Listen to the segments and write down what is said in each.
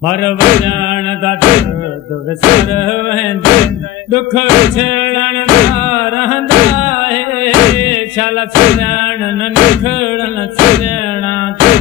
मर वञण दा दर्द विसर वेंदे दुख विछड़ण दा रहंदा है छल सजण न निखड़न सजणा तूं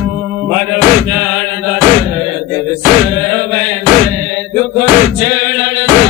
मर वञण दा दर्द विसर वेंदे दुख विछड़ण दा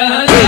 रहंदा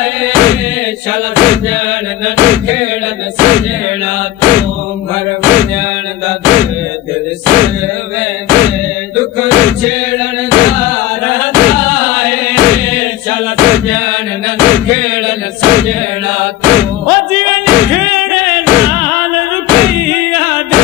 है छल सजण न निखड़न सजणा तूं मर वञण दा दर्द विसर वेंदे दुख विछड़ण चल सजण न निखड़न सजणा तूं ओ जीवन खेड़े लाल रुपया दे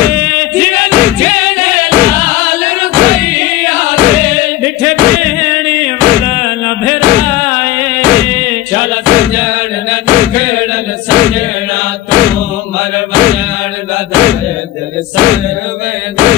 जीवन खेड़े लाल रुपया दे डिठे भेणी वलन भेराए चल सजण न निखड़न सजणा तूं मर वञण दा दर्द विसर वेंदे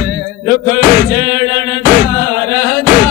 दुख विछड़ण दा रहंदा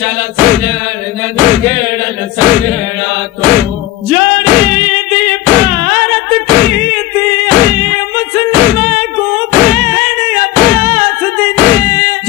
चल सजण न निखड़न सजणा तूं जोड़ी दी भारत कीती है मुस्लिम को भेण अब्बास दिने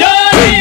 जोड़ी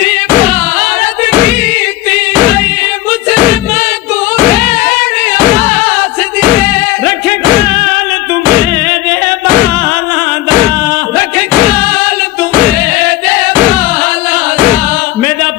दी भारत कीती है मुस्लिम को भेण अब्बास दिने रखे ख्याल तुम्हें बाला दा रखे ख्याल तुम्हें बाला दा मेरा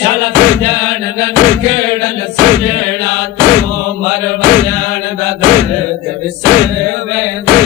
चल सजण न निखड़न सजणा तूं मर वञण दा दर्द विसर वेंदे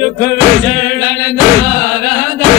दुख विछड़ण दा रहंदा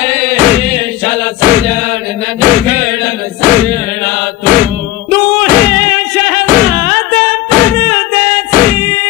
है चल सजण न निखड़न सजणा तूं तूं है शहजाद परदेसी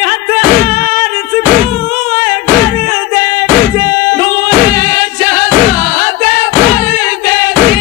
हथ हारिस बुए घर दे विच तूं है शहजाद परदेसी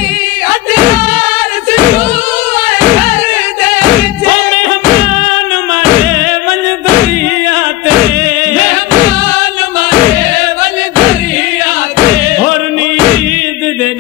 हथ हारिस बुए घर दे विच मेहमान मारे वञ दरिया ते मेहमान मारे वञ दरिया ते और नींद दे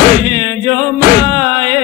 जो माए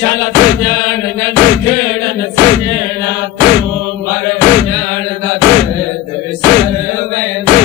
चल सजण न निखड़न सजणा तूं मर वञण दा दर्द विसर वेंदे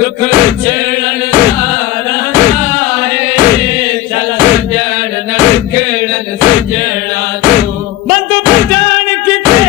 दुख विछड़ण दा रहंदा है चल सजण न निखड़न सजणा तूं बंद बजान किथे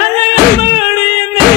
हले अमड़ी ने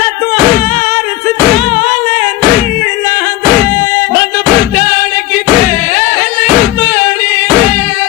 सतवार सचाले नहीं लहंदे बंद बजान किथे हले अमड़ी ने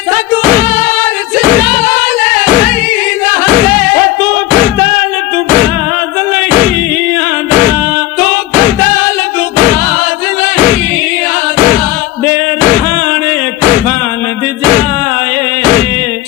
सतवार सचाले नहीं लहंदे तू कदल तू बाज नहीं आंदा तू कदल तू बाज नहीं आंदा दे रहाने तूफान दी जाए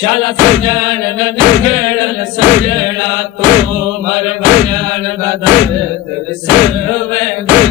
चल सजण न निखड़न सजणा तूं मर वञण दा दर्द विसर वेंदे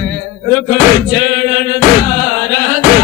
दुख विछड़ण दा रहंदा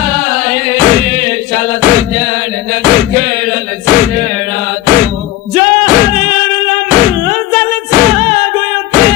है चल सजण न निखड़न सजणा तूं जो हर मंज़िल साॻियो थे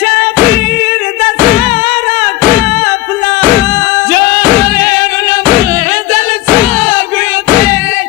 शबीर दा सारा काफ़िला जो हर मंज़िल साॻियो थे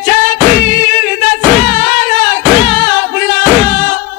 शबीर दा सारा काफ़िला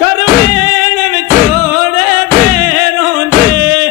करवेल विछोड़े बेरों दे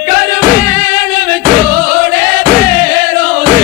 करवेल विछोड़े बेरों दे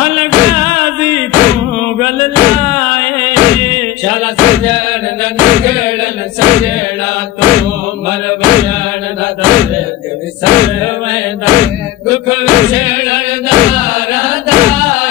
हल गाज़ी तूं गल लाए चल सजण न निखड़न सजणा तूं मर वञण दा दर्द विसर वेंदे दुख विछड़ण दा रहंदा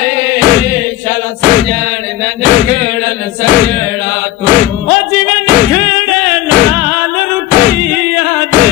है चल सजण न निखड़न सजणा तूं ओ जीवन खेड़े लाल रुपया दे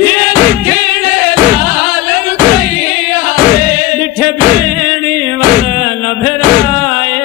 जीवन खेड़े लाल रुपया दे डिठे भेणी वलन भेराए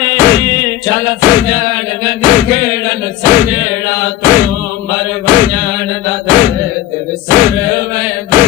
चल सजण न निखड़न सजणा तूं मर वञण दा दर्द विसर वेंदे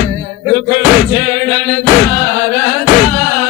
दुख विछड़ण दा रहंदा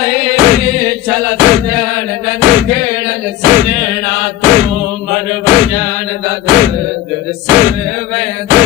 है चल सजण न निखड़न सजणा तूं मर वञण दा दर्द विसर वेंदे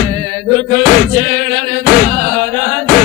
दुख विछड़ण दा रहंदा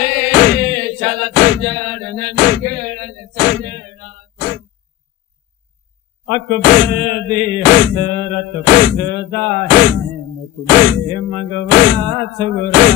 है चल सजण न निखड़न सजणा अकबर दी हसरत पुछदा है मुझे मंगवा सुगरा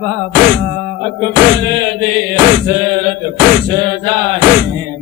बाबा अकबर दी हसरत पुछदा है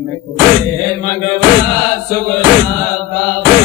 मुझे मंगवा सुगरा बाबा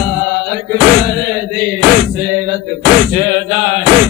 अकबर दी हसरत पुछदा है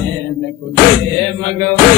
कुले मंगवा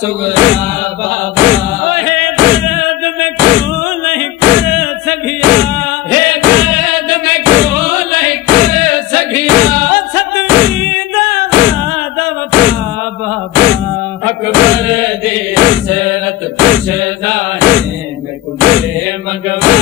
सुगरा बाबा हे दर्द में क्यों नहीं कर सकिया हे दर्द में क्यों नहीं कर सकिया सतवी दवा बाबा अकबर दी हसरत पुछदा है कुले मंगवा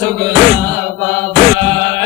सुगरा बाबा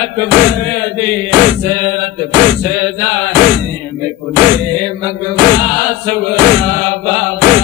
अकबर दी हसरत पुछदा है कुले मंगवा सुगरा बाबा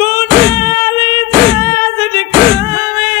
तू नाल जाद दिखावे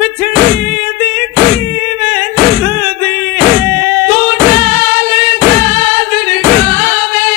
बिछड़ी दिखी में लिखदी है तू नाल जाद दिखावे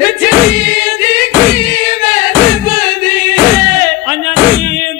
बिछड़ी दिखी में लिखदी है अञा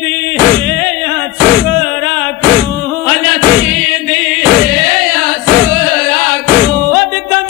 दी है या सुगरा क्यों अञा थींदी है या सुगरा क्यों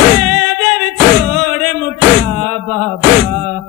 मेरे छोड़ मुठा बाबा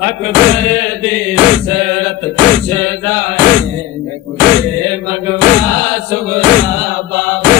अकबर दी हसरत पुछदा है कुले मंगवा सुगरा बाबा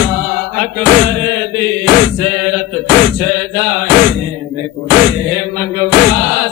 अकबर दी हसरत पुछदा है कुले मंगवा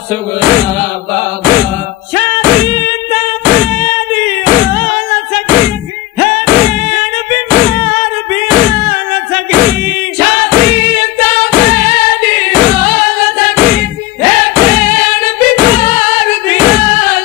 सुगरा बाबा शादी मेरी हो न सकी है बैन बीमार भी न सकी शादी मेरी हो न सकी है बैन बीमार भी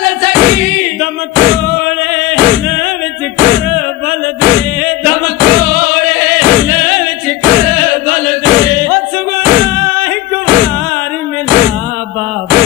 न सकी दम तोड़े विच कर बल दे दम तोड़े विच कर बल दे सुगरा एक बार मिला बाबा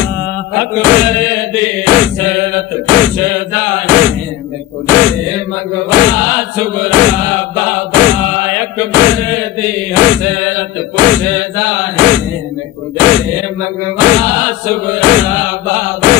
अकबर दी हसरत पुछदा है कुले मंगवा सुगरा बाबा अकबर दी हसरत पुछदा है कुले मंगवा सुगरा बाबा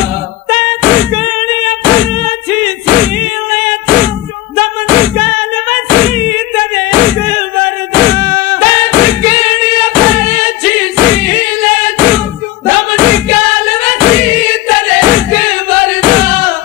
दम निकाल वसी तेरे वरदा दम निकाल वसी तेरे वरदा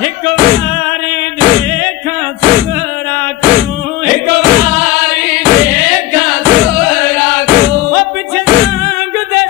एक बारी देखा सुगरा क्यों एक बारी देखा सुगरा को पीछे सांग दे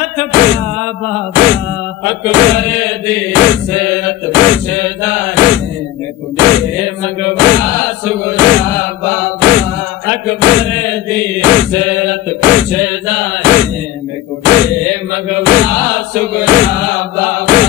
हथ पा बाबा अकबर दी हसरत पुछदा है कुले मंगवा सुगरा बाबा अकबर दी हसरत पुछदा है कुले मंगवा सुगरा बाबा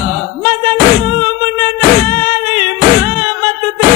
मज़लूम नाली मामत दे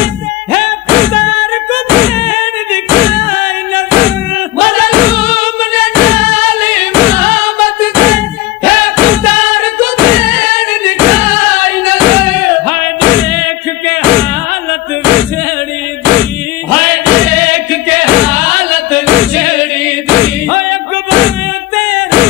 है पुदार को देन दिखाई नजर मज़लूम नाले मामत दे है पुदार को देन दिखाई नजर हाय देख के हालत विछड़ी दी हाय देख के हालत बिछड़ी दी हाय अकबर तेरो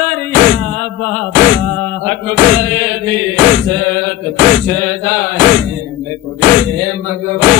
दरिया बाबा अकबर दी हसरत पुछदा है कुले मंगवा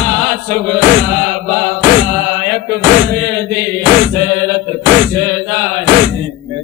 सुगरा बाबा अकबर दी हसरत पुछदा है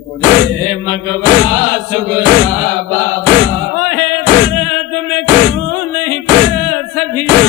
कुले मंगवा सुगरा बाबा ओहे दर्द में क्यों नहीं कर सकिया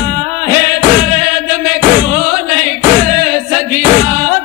हे दर्द में क्यों नहीं कर सकिया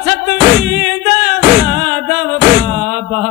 सतवी दवा बाबा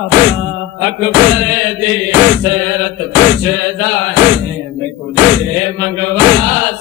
अकबर दी हसरत पुछदा है कुले मंगवा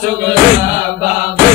सुगरा बाबा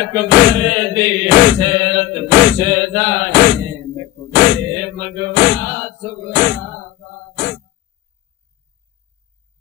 अकबर दी हसरत पुछदा है कुले मंगवा सुगरा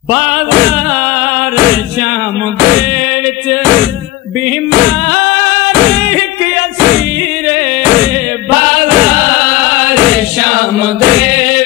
बाबा बाजार शाम दे विच बीमार एक असीरे बाजार शाम दे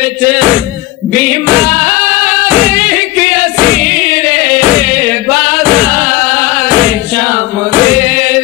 विच बीमार एक असीरे बाजार शाम दे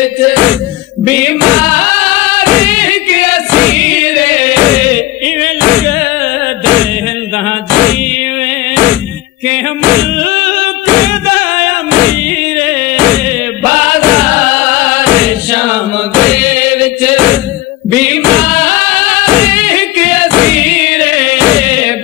विच बीमार एक असीरे इवें लगदे हंदा जीवे के मुल्क दा अमीरे बाजार शाम दे विच बीमार एक असीरे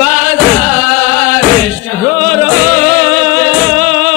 बाजार शाम रो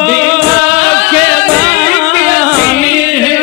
बीमार के एक असीरे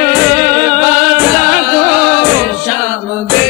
बाजार शाम दे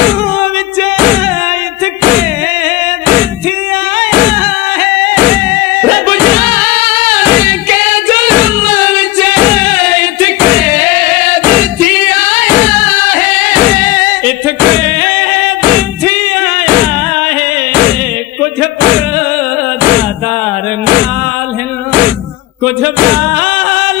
कुछ बाल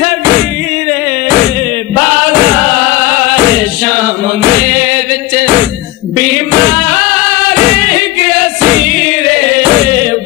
सगीरे बाजार शाम में विच बीमारी के सीरे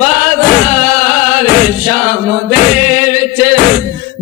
बाजार शाम दे विच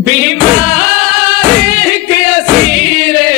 बीमारी के सीरे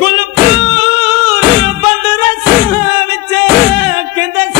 कुलपूर बंद रस विच किदस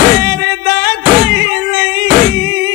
तेरे दा कोई नहीं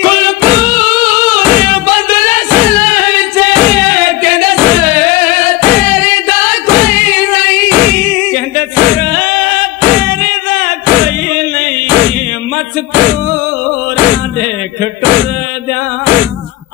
मस्तूरा देख टुर दिया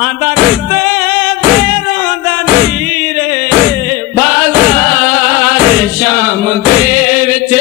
आंदा रस्ते रोंदा नीरे बाजार शाम दे विच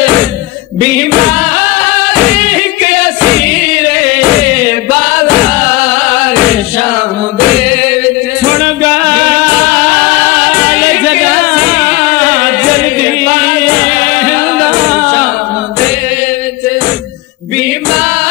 बीमारी के सीरे बाजार शाम दे विच सुन गाल जगा जल्दी शाम दे विच बीमारी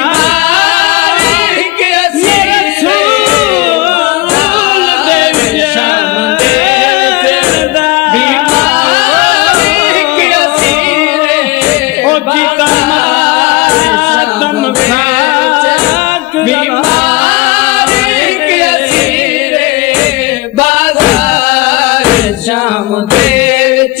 शाम दे विच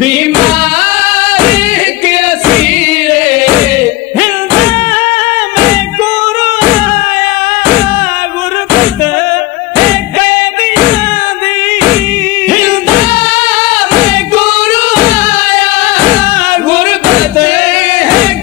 बीमारी के सीरे हिंदा में गुरु आया गुरबत कैदियां दी हिंदा में गुरु आया गुरबत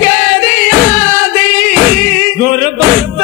कैदियां दी गुरबत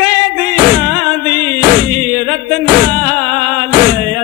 कैदियां दी रतनाल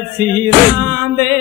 असीरां दे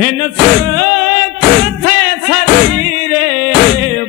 हिन सुख थे सरीरे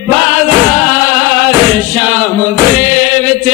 बाजार शाम दे विच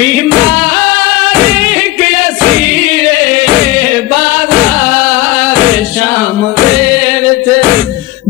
बीमारी के सीरे बाजार शाम दे विच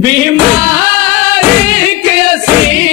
बीमारी के सीरे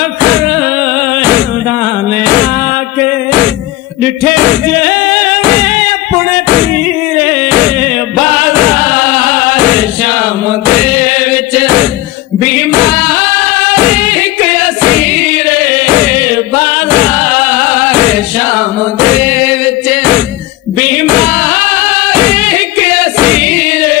बीमारी के सीरे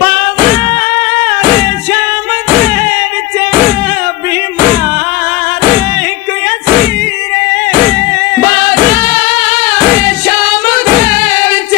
बाजार शाम दे विच बीमार एक असीरे बाजार शाम दे विच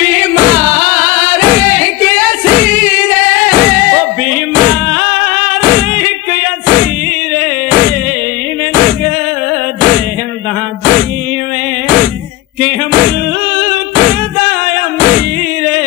बीमार एक असीरे ओ बीमार एक असीरे में लग देंदा जीवे कि मुल्क दा अमीरे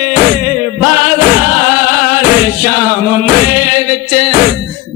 बाजार शाम में विच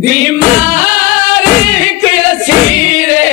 बीमारी के सीरे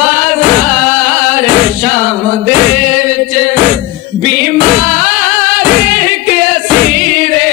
बाजार शाम दे विच बीमारी के सीरे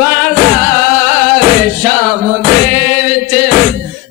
बाजार शाम दे विच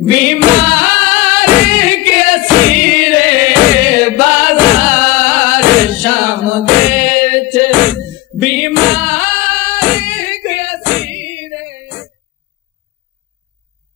बीमारी के सीरे बाजार शाम दे विच बीमारी के सीरे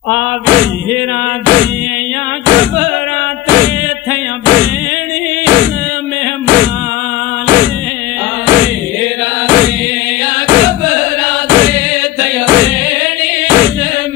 आवीरा दिया खबरा ते थया बेणी मेहमान आवीरा दिया खबरा ते थया बेणी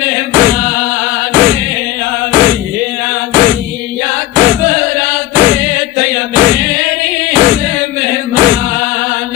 मेहमान आवीरा दिया खबरा ते थया बेणी मेहमान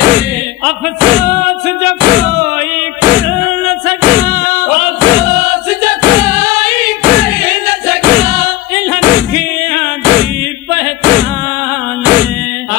अफसोस जो कोई कर न सका अफसोस जो कोई कर न सका इन्हन दुखिया दी पहचान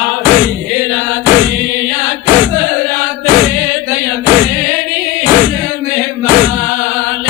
आवीरा दिया खबरा ते थया बेणी मेहमान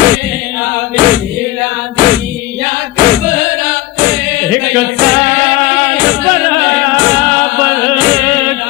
आवीरा दिया खबरा ते एक साल बराबर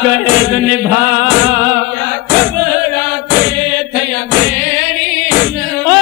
कैद निभा खबराते थया बेणी ओ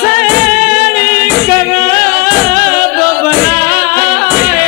सैनी करब बनाए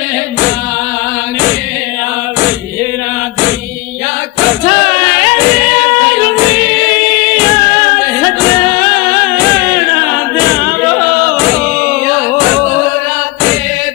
मेहमान आवीरा दिया खबराते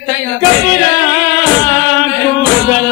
थया कबरा को गल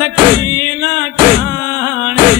सकीना खाने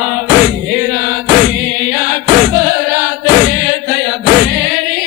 आवीरा दिया खबराते थया बेणी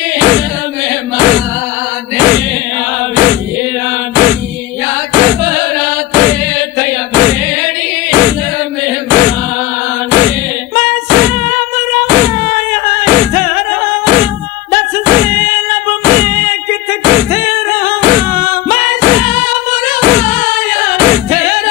मेहमान आवीरा दिया खबराते थया बेणी मेहमान मैं शाम रवाया इधर दस से लब में किथ किथ रवा मैं शाम रवाया इधर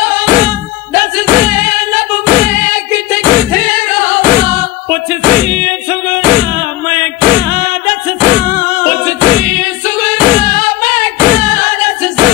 दस से लब में किथ किथ रवा पुछ सी सुगरा मैं क्या दस सा पुछती सुगरा मैं क्या दस सा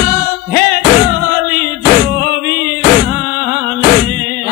है डोली जो वीराने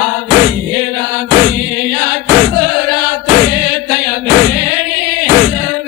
आवीरा दिया खबराते थया बेणी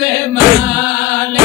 मेहमान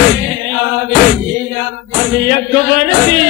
आवीरा अली अकबर दी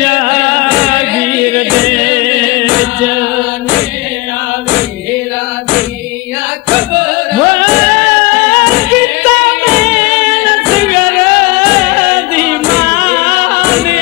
जागीर दे जाने आवीरा दिया खबराते वो किता में नसगर दी माने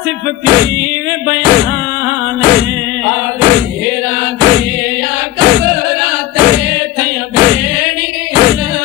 आसिफ की बयान आवे हेरा दिया कबराते थे भेड़ी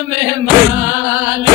मेहमान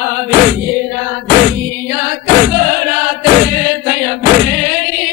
आवे हेरा दिया कबराते थे भेड़ी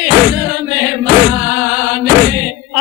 मेहमान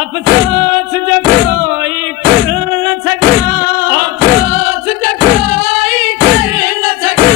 अफसोस जो कोई कर न सका अफसोस जो कोई कर न सका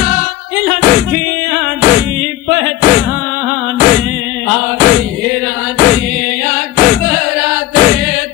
इन्हां दुखियां दी पहचान आवे हेरा दिया कबराते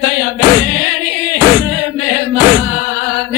थे भेड़ी मेहमान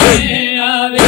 आवे